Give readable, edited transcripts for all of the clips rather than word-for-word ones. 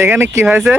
এখানে কি হয়েছে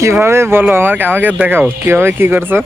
কিভাবে বলো আমাকে দেখাও কিভাবে কি করছো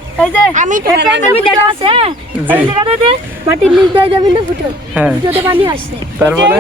মাটির নিচ দিয়ে যাবেন না ফুটো হ্যাঁ ফুটোতে পানি আসছে তারপরে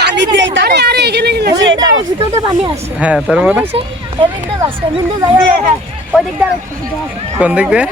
পানি দিয়ে আরে আরে এখানে ফুটোতে পানি আসছে হ্যাঁ তারপরে এমনিতে যাচ্ছে এমনিতে যায় ওই দিক দিয়ে কোন দিক দিয়ে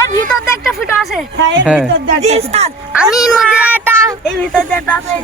এর ভিতর দিয়ে একটা ফুটো আছে হ্যাঁ আমি এর মধ্যে একটা এই ভিতর দিয়ে একটা আছে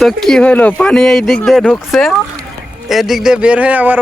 তো কি হলো পানি এই দিক দিয়ে ঢুকছে এদিক দিয়ে বের হয়ে আবার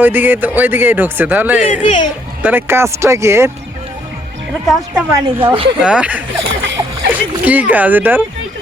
ওইদিকেই ঢুকছে তাহলে তাহলে কাজটা কি এর? এটা কাজটা পানি দাও হ্যাঁ? কি কাজ এটার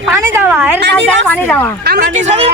পানি দেওয়া এর কাজটা পানি দেওয়া আমরা কি সবাই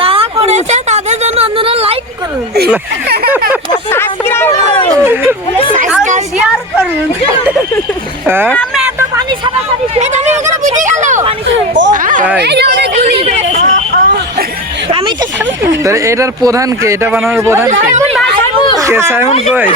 যা করেছে তাদের জন্য আপনারা লাইক করুন সাবস্ক্রাইব করুন শেয়ার করুন হ্যাঁ আমরা এত পানি ছাড়া ছাড়ি এটা আমি ওখানে বুঝে গেল তাই? এই যে অনেক গুলি আমি তো সব তাহলে এটার প্রধান কে এটা বানানোর প্রধান কে কে সাইমন কই